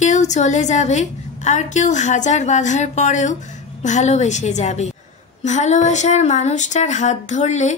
কেউ চলে যাবে আর কেউ হাজার বাধার পরেও ভালোবেসে যাবে। ভালোবাসার মানুষটার হাত ধরলে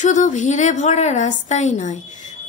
শুধু ভিড়ে ভরা রাস্তাই নয়,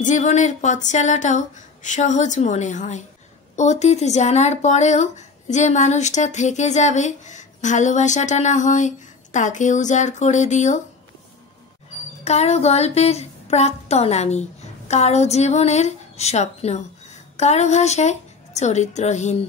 জীবনের পথ চলাটাও সহজ মনে হয়। অতীত জানার পরেও যে মানুষটা থেকে যাবে, ভালোবাসাটা না হয় তাকে উজাড় করে দিও। কারো গল্পের প্রাক্তন আমি, কারো জীবনের স্বপ্ন, কারো ভাষায় চরিত্রহীন,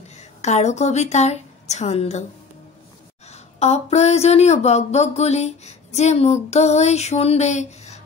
কারো কবিতার ছন্দ। অপ্রয়োজনীয় বকবকগুলি যে মুগ্ধ হয়ে শুনবে,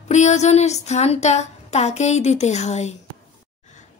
প্রিয়জনের স্থানটা তাকেই দিতে হয়।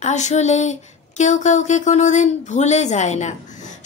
আসলে কেউ কাউকে কোনোদিন ভুলে যায় না,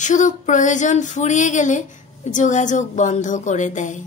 শুধু প্রয়োজন ফুরিয়ে গেলে যোগাযোগ বন্ধ করে দেয়।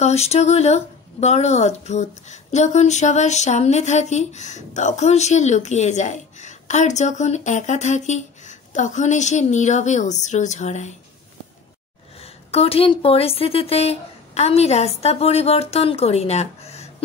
কষ্টগুলো বড় অদ্ভুত, যখন সবার সামনে থাকি তখন সে লুকিয়ে যায়, আর যখন একা থাকি তখন এসে নীরবে অশ্রু ঝরায়। কঠিন পরিস্থিতিতে আমি রাস্তা পরিবর্তন করি না,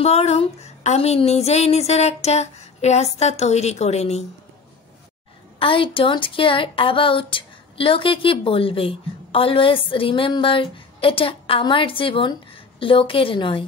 বরং আমি নিজেই নিজের একটা রাস্তা তৈরি করে নিই। আই ডোন্ট কেয়ার অ্যাবাউট লোকে কি বলবে, অলওয়েজ রিমেম্বার এটা আমার জীবন, লোকের নয়।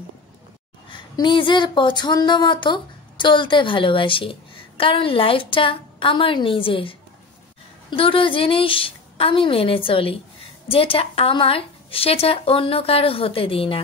নিজের পছন্দ মতো চলতে ভালোবাসি, কারণ লাইফটা আমার নিজের। দুটো জিনিস আমি মেনে চলি, যেটা আমার সেটা অন্য কারো হতে দিই না,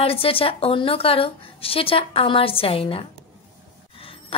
আর যেটা অন্য কারো সেটা আমার চাই না।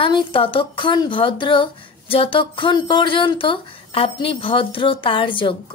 আমি ততক্ষণ ভদ্র যতক্ষণ পর্যন্ত আপনি ভদ্র তার যোগ্য।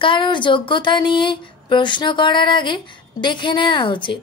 কারোর যোগ্যতা নিয়ে প্রশ্ন করার আগে দেখে নেওয়া উচিত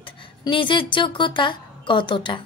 নিজের যোগ্যতা কতটা।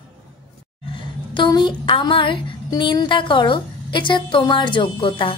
তুমি আমার নিন্দা করো, এটা তোমার যোগ্যতা,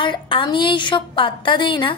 আর আমি এই সব পাত্তা দিই না,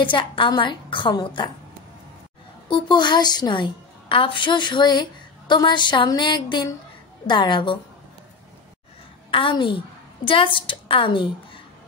এটা আমার ক্ষমতা। উপহাস নয়, আফসোস হয়ে তোমার সামনে একদিন দাঁড়াবো। আমি, জাস্ট আমি,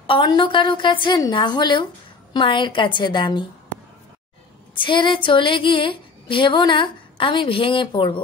অন্য কারো কাছে না হলেও মায়ের কাছে দামি। ছেড়ে চলে গিয়ে ভেবো না আমি ভেঙে পড়ব,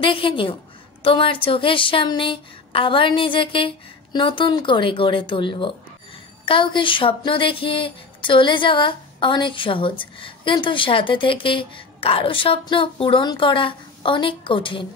দেখে নিও তোমার চোখের সামনে আবার নিজেকে নতুন করে গড়ে তুলব। কাউকে স্বপ্ন দেখিয়ে চলে যাওয়া অনেক সহজ, কিন্তু সাথে থেকে কারো স্বপ্ন পূরণ করা অনেক কঠিন।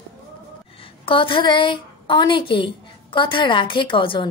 কথা দেয় অনেকেই, কথা রাখে কজন,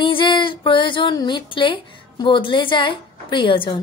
নিজের প্রয়োজন মিটলে বদলে যায় প্রিয়জন।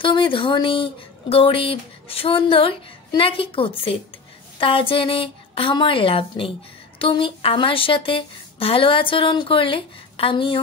তুমি ধনী, গরিব, সুন্দর নাকি কুৎসিত তা জেনে আমার লাভ নেই। তুমি আমার সাথে ভালো আচরণ করলে আমিও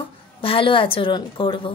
ভালো আচরণ করব।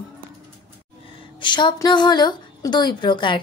স্বপ্ন হলো দুই প্রকার,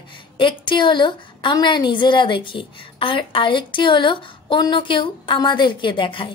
একটি হলো আমরা নিজেরা দেখি, আর আরেকটি হলো অন্য কেউ আমাদেরকে দেখায়।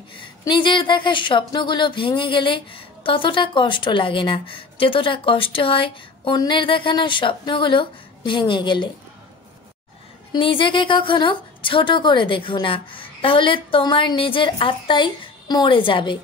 নিজের দেখার স্বপ্নগুলো ভেঙে গেলে ততটা কষ্ট লাগে না, যতটা কষ্ট হয় অন্যের দেখানো স্বপ্নগুলো ভেঙে গেলে। নিজেকে কখনো ছোট করে দেখো না, তাহলে তোমার নিজের আত্মাই মরে যাবে।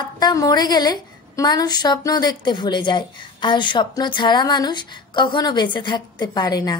আত্মা মরে গেলে মানুষ স্বপ্ন দেখতে ভুলে যায়, আর স্বপ্ন ছাড়া মানুষ কখনো বেঁচে থাকতে পারে না।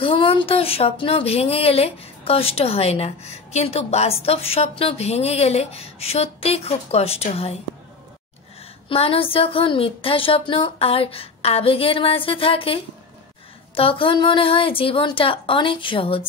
ঘুমন্ত স্বপ্ন ভেঙে গেলে কষ্ট হয় না, কিন্তু বাস্তব স্বপ্ন ভেঙে গেলে সত্যিই খুব কষ্ট হয়। মানুষ যখন মিথ্যা স্বপ্ন আর আবেগের মাঝে থাকে তখন মনে হয় জীবনটা অনেক সহজ,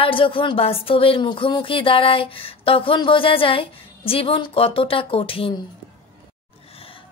আর যখন বাস্তবের মুখোমুখি দাঁড়ায় তখন বোঝা যায় জীবন কতটা কঠিন।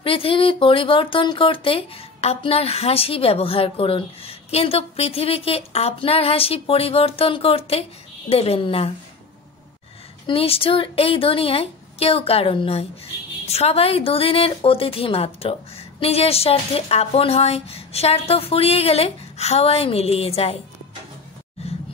পৃথিবী পরিবর্তন করতে আপনার হাসি ব্যবহার করুন, কিন্তু পৃথিবীকে আপনার হাসি পরিবর্তন করতে দেবেন না। নিষ্ঠুর এই দুনিয়ায় কেউ কারণ নয়, সবাই দুদিনের অতিথি মাত্র। নিজের স্বার্থে আপন হয়, স্বার্থ ফুরিয়ে গেলে হাওয়ায় মিলিয়ে যায়।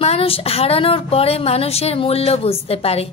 মানুষ হারানোর পরে মানুষের মূল্য বুঝতে পারে,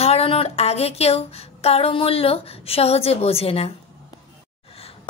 হারানোর আগে কেউ কারো মূল্য সহজে বোঝে না।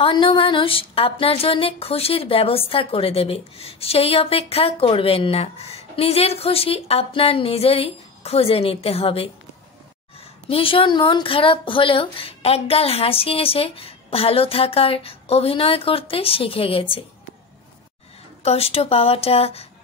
অন্য মানুষ আপনার জন্য খুশির ব্যবস্থা করে দেবে, সেই অপেক্ষা করবেন না। নিজের খুশি আপনার নিজেরই খুঁজে নিতে হবে। ভীষণ মন খারাপ হলেও একগাল হাসি এসে ভালো থাকার অভিনয় করতে শিখে গেছে। কষ্ট পাওয়াটা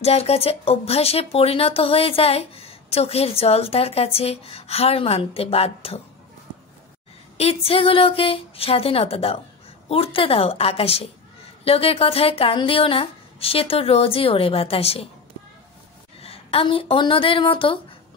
যার কাছে অভ্যাসে পরিণত হয়ে যায়, চোখের জল তার কাছে হার মানতে বাধ্য। ইচ্ছেগুলোকে স্বাধীনতা দাও, উড়তে দাও আকাশে, লোকের কথায় কান দিও না, সে তো রোজই ওড়ে বাতাসে। আমি অন্যদের মতো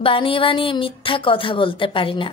বানিয়ে বানিয়ে মিথ্যা কথা বলতে পারি না,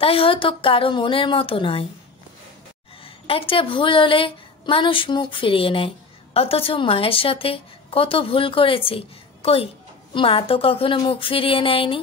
তাই হয়তো কারো মনের মতো নয়। একটা ভুল হলে মানুষ মুখ ফিরিয়ে নেয়, অথচ মায়ের সাথে কত ভুল করেছি, কই মা তো কখনো মুখ ফিরিয়ে নেয়নি।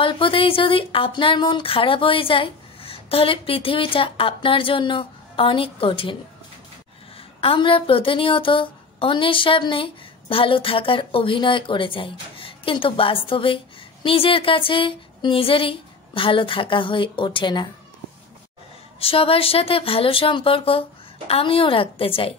অল্পতেই যদি আপনার মন খারাপ হয়ে যায়, তাহলে পৃথিবীটা আপনার জন্য অনেক কঠিন। আমরা প্রতিনিয়ত অন্যের সামনে ভালো থাকার অভিনয় করে যাই, কিন্তু বাস্তবে নিজের কাছে নিজেরই ভালো থাকা হয়ে ওঠে না। সবার সাথে ভালো সম্পর্ক আমিও রাখতে চাই,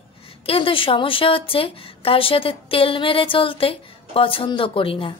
কিন্তু সমস্যা হচ্ছে কার সাথে তেল মেরে চলতে পছন্দ করি না।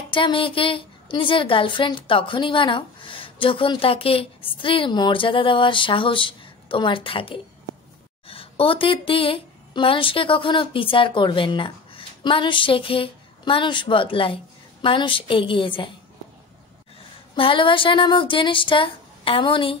একটা মেয়েকে নিজের গার্লফ্রেন্ড তখনই বানাও যখন তাকে স্ত্রীর মর্যাদা দেওয়ার সাহস তোমার থাকে। অতীত দিয়ে মানুষকে কখনো বিচার করবেন না। মানুষ শেখে, মানুষ বদলায়, মানুষ এগিয়ে যায়। ভালোবাসা নামক জিনিসটা এমনই,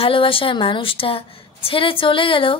ভালোবাসার মানুষটা ছেড়ে চলে গেলেও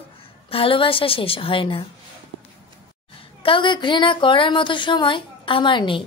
ভালোবাসা শেষ হয় না। কাউকে ঘৃণা করার মতো সময় আমার নেই।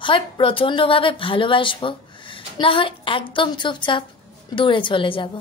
হয় প্রচণ্ডভাবে ভালোবাসবো, না হয় একদম চুপচাপ দূরে চলে যাব।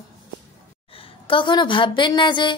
কখনো ভাববেন না যে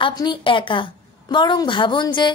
আপনি একা, বরং ভাবুন যে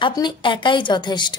আপনি একাই যথেষ্ট।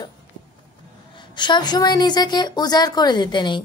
সবসময় নিজেকে উজাড় করে দিতে নেই,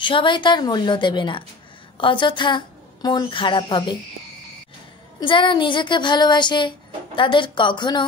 সবাই তার মূল্য দেবে না, অযথা মন খারাপ হবে। যারা নিজেকে ভালোবাসে তাদের কখনো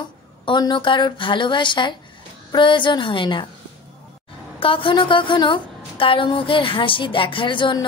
অন্য কারোর ভালোবাসার প্রয়োজন হয় না। কখনো কখনো কারো মুখের হাসি দেখার জন্য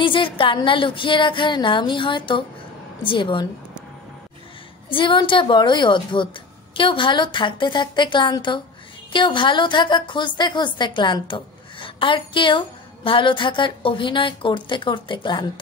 নিজের কান্না লুকিয়ে রাখার নামই হয়তো জীবন। জীবনটা বড়ই অদ্ভুত। কেউ ভালো থাকতে থাকতে ক্লান্ত, কেউ ভালো থাকা খুঁজতে খুঁজতে ক্লান্ত, আর কেউ ভালো থাকার অভিনয় করতে করতে ক্লান্ত।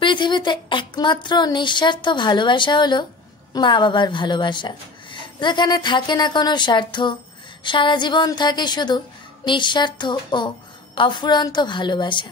পৃথিবীতে একমাত্র নিঃস্বার্থ ভালোবাসা হলো মা বাবার ভালোবাসা, যেখানে থাকে না কোনো স্বার্থ, সারা জীবন থাকে শুধু নিঃস্বার্থ ও অফুরন্ত ভালোবাসা।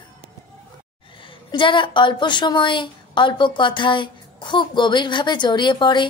যারা অল্প সময়ে অল্প কথায় খুব গভীরভাবে জড়িয়ে পড়ে,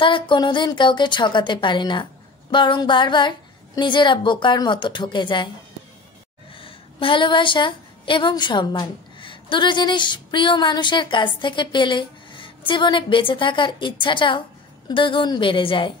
তারা কোনোদিন কাউকে ঠকাতে পারে না, বরং বারবার নিজেরা বোকার মতো ঠকে যায়। ভালোবাসা এবং সম্মান দুটো জিনিস প্রিয় মানুষের কাছ থেকে পেলে জীবনে বেঁচে থাকার ইচ্ছাটাও দ্বিগুণ বেড়ে যায়।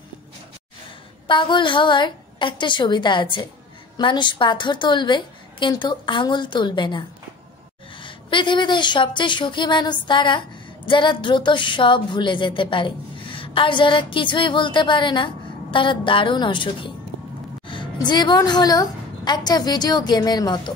পাগল হওয়ার একটা সুবিধা আছে, মানুষ পাথর তুলবে কিন্তু আঙুল তুলবে না। পৃথিবীতে সবচেয়ে সুখী মানুষ তারা যারা দ্রুত সব ভুলে যেতে পারে, আর যারা কিছুই বলতে পারে না তারা দারুণ অসুখী। জীবন হলো একটা ভিডিও গেমের মতো,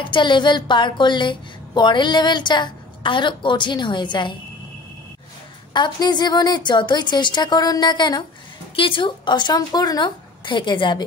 একটা লেভেল পার করলে পরের লেভেলটা আরো কঠিন হয়ে যায়। আপনি জীবনে যতই চেষ্টা করুন না কেন, কিছু অসম্পূর্ণ থেকে যাবে,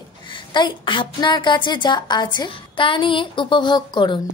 তাই আপনার কাছে যা আছে তা নিয়ে উপভোগ করুন।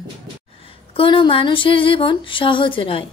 কোনো মানুষের জীবন সহজ নয়।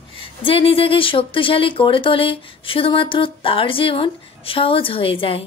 যে নিজেকে শক্তিশালী করে তোলে, শুধুমাত্র তার জীবন সহজ হয়ে যায়।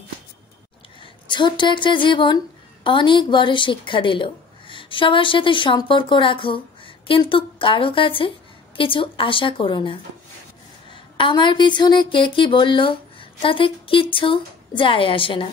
ছোট্ট একটা জীবন অনেক বড় শিক্ষা দিল। সবার সাথে সম্পর্ক রাখো, কিন্তু কারো কাছে কিছু আশা করো না। আমার পিছনে কে কি বলল তাতে কিচ্ছু যায় আসে না।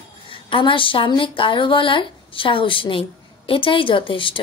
আমার সামনে কারো বলার সাহস নেই, এটাই যথেষ্ট।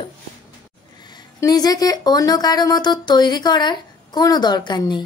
নিজেকে অন্য কারো মতো তৈরি করার কোনো দরকার নেই।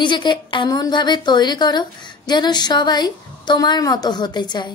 নিজেকে এমনভাবে তৈরি করো যেন সবাই তোমার মতো হতে চায়।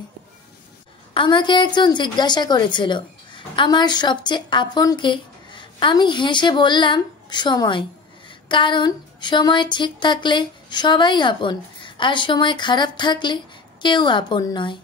আমাকে একজন জিজ্ঞাসা করেছিল, আমার সবচেয়ে আপন কে? আমি হেসে বললাম, সময়। কারণ সময় ঠিক থাকলে সবাই আপন, আর সময় খারাপ থাকলে কেউ আপন নয়।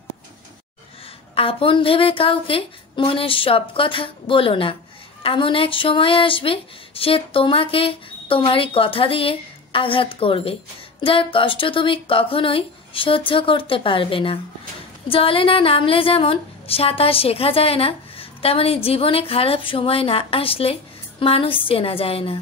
আপন ভেবে কাউকে মনের সব কথা বলো না। এমন এক সময় আসবে সে তোমাকে তোমারই কথা দিয়ে আঘাত করবে, যার কষ্ট তুমি কখনোই সহ্য করতে পারবে না। জলে না নামলে যেমন সাঁতার শেখা যায় না, তেমনি জীবনে খারাপ সময় না আসলে মানুষ চেনা যায় না।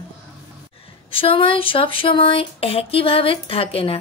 সময় সব সময় একইভাবে থাকে না।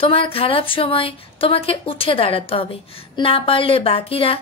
তোমার খারাপ সময় তোমাকে উঠে দাঁড়াতে হবে, না পারলে বাকিরা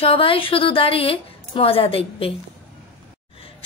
সবাই শুধু দাঁড়িয়ে মজা দেখবে।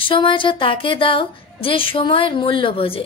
সময়টা তাকে দাও যে সময়ের মূল্য বোঝে।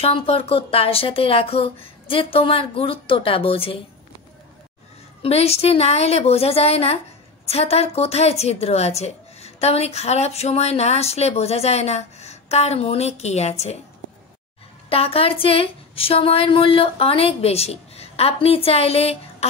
সম্পর্ক তার সাথে রাখো যে তোমার গুরুত্বটা বোঝে। বৃষ্টি না এলে বোঝা যায় না ছাতার কোথায় ছিদ্র আছে, তেমনি খারাপ সময় না আসলে বোঝা যায় না কার মনে কি আছে। টাকার চেয়ে সময়ের মূল্য অনেক বেশি। আপনি চাইলে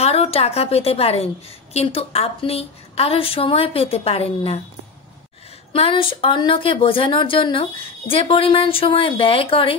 আরও টাকা পেতে পারেন, কিন্তু আপনি আরও সময় পেতে পারেন না। মানুষ অন্যকে বোঝানোর জন্য যে পরিমাণ সময় ব্যয় করে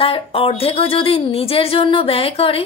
তার অর্ধেকও যদি নিজের জন্য ব্যয় করে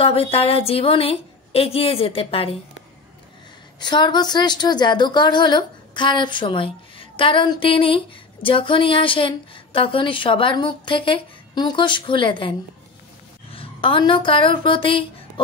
তবে তারা জীবনে এগিয়ে যেতে পারে। সর্বশ্রেষ্ঠ জাদুকর হলো খারাপ সময়, কারণ তিনি যখনই আসেন তখনই সবার মুখ থেকে মুখোশ খুলে দেন। অন্য কারোর প্রতি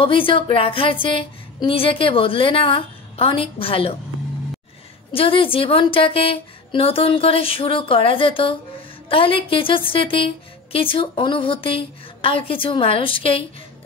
অভিযোগ রাখার চেয়ে নিজেকে বদলে নেওয়া অনেক ভালো। যদি জীবনটাকে নতুন করে শুরু করা যেত তাহলে কিছু স্মৃতি, কিছু অনুভূতি আর কিছু মানুষকেই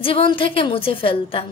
জীবন থেকে মুছে ফেলতাম।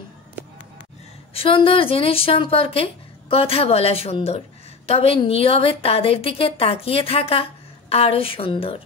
সুন্দর জিনিস সম্পর্কে কথা বলা সুন্দর, তবে নীরবে তাদের দিকে তাকিয়ে থাকা আরো সুন্দর।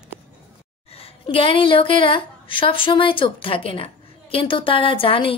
জ্ঞানী লোকেরা সবসময় চুপ থাকে না, কিন্তু তারা জানে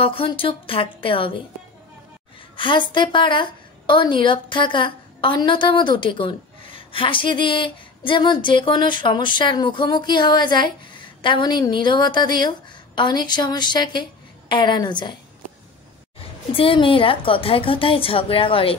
কখন চুপ থাকতে হবে। হাসতে পারা ও নীরব থাকা অন্যতম দুটি গুণ। হাসি দিয়ে যেমন যে কোনো সমস্যার মুখোমুখি হওয়া যায়, তেমনি নীরবতা দিয়েও অনেক সমস্যাকে এড়ানো যায়। যে মেয়েরা কথায় কথায় ঝগড়া করে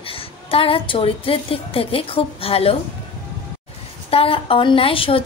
তারা চরিত্রের দিক থেকে খুব ভালো। তারা অন্যায় সহ্য